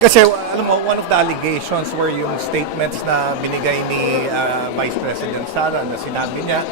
Kasi alam mo, one of the allegations were yung statements na binigay ni Vice President Sara na sinabi niya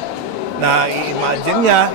na i-imagine niya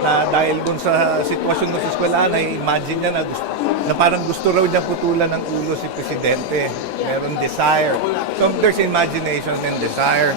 na dahil dun sa sitwasyon ng eskwelahan, i-imagine niya na parang gusto raw niya putulan ng ulo si Presidente. Meron desire. So there's imagination and desire.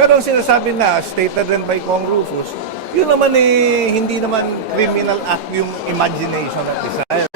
Pero ang sinasabi na, stated rin by Kong Rufus, yun naman hindi naman criminal act yung imagination at desire.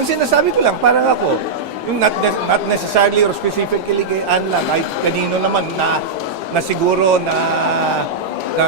Ang sinasabi ko lang, parang ako, yung not necessarily or specifically kay Ann lang, kahit kanino naman na siguro na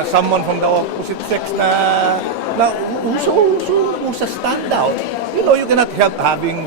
someone from the opposite sex na who's a standout. You know, you cannot help having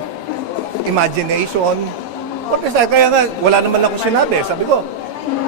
imagination. Kaya nga, wala naman ako sinabi. Sabi ko,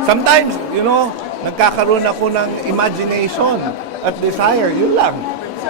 sometimes, you know, nagkakaroon ako ng imagination at desire. Yun lang.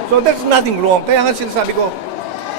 So there's nothing wrong. Kaya nga sinasabi ko,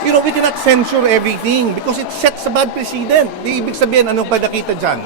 you know, we cannot censure everything because it sets a bad precedent. Di ibig sabihin, anong pa nakita dyan?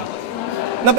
Na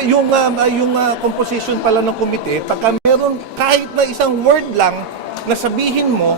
yung composition pala ng komite, pagka meron kahit na isang word lang na sabihin mo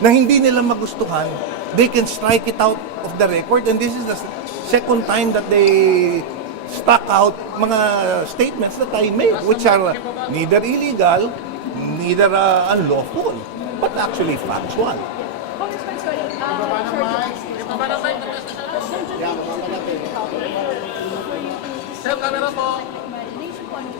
na hindi nila magustuhan, they can strike it out of the record. And this is the second time that they struck out mga statements that I made, which are neither illegal, neither unlawful, but actually factual. Congressman, sorry.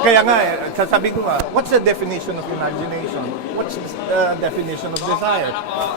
Kaya nga, sasabihin ko nga, what's the definition of imagination? What's the definition of desire?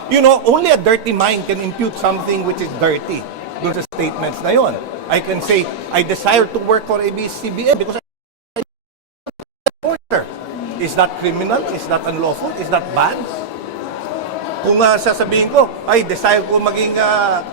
You know, only a dirty mind can impute something which is dirty dun sa statements na yon. I can say, I desire to work for ABS-CBN because I'm a reporter. Is that criminal? Is that unlawful? Is that bad? Kung sasabihin ko, ay, desire ko maging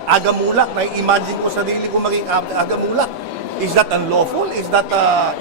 agamulak, na-imagine ko sarili ko maging agamulak, is that unlawful? Is that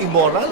immoral?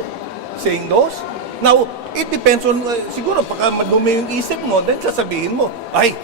Saying those? Now, it depends on, siguro, pagka madumi yung isip mo, then sasabihin mo, ay,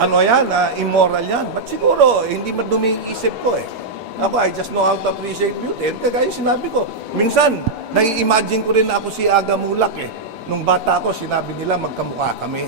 ano yan, immoral yan. But siguro, hindi madumi yung isip ko eh. Ako, I just know how to appreciate beauty. And kaya sinabi ko, minsan, nai-imagine ko rin na ako si Aga Mulak eh. Nung bata ako, sinabi nila magkamukha kami.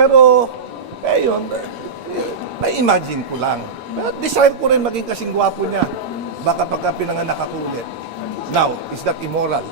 Pero, yun, na-imagine ko lang. Desire ko rin maging kasing gwapo niya. Baka pagka pinanganak ako ulit. Now, is that immoral?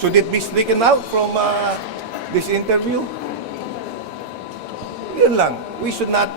Should it be stricken out from this interview? Yun lang. We should not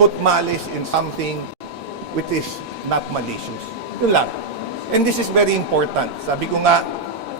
put malice in something which is not malicious. Yun lang. And this is very important. Sabi ko nga,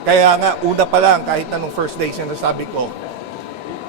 kaya nga, una pa lang, kahit na nung first day sinasabi ko,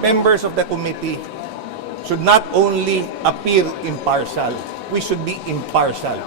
members of the committee should not only appear impartial, we should be impartial.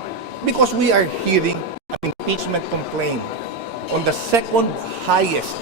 Because we are hearing an impeachment complaint on the second highest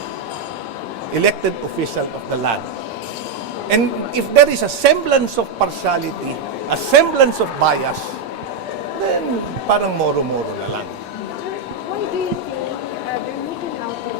elected official of the land. And if there is a semblance of partiality, a semblance of bias, then parang moro-moro na lang. Why do you think they're looking out of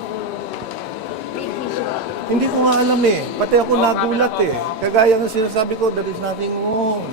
vacation? Hindi ko nga alam eh. Pati ako nagulat eh. Kagaya ng sinasabi ko, there is nothing wrong.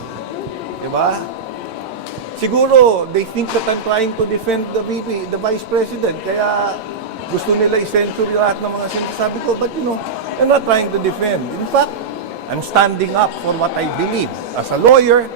Diba? Siguro, they think that I'm trying to defend the VP, the Vice President. Kaya gusto nila i-censure lahat ng mga sinasabi ko. But you know, I'm not trying to defend. In fact, I'm standing up for what I believe. As a lawyer,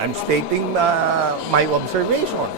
I'm stating my observations.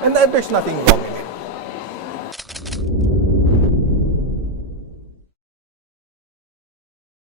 And there's nothing wrong in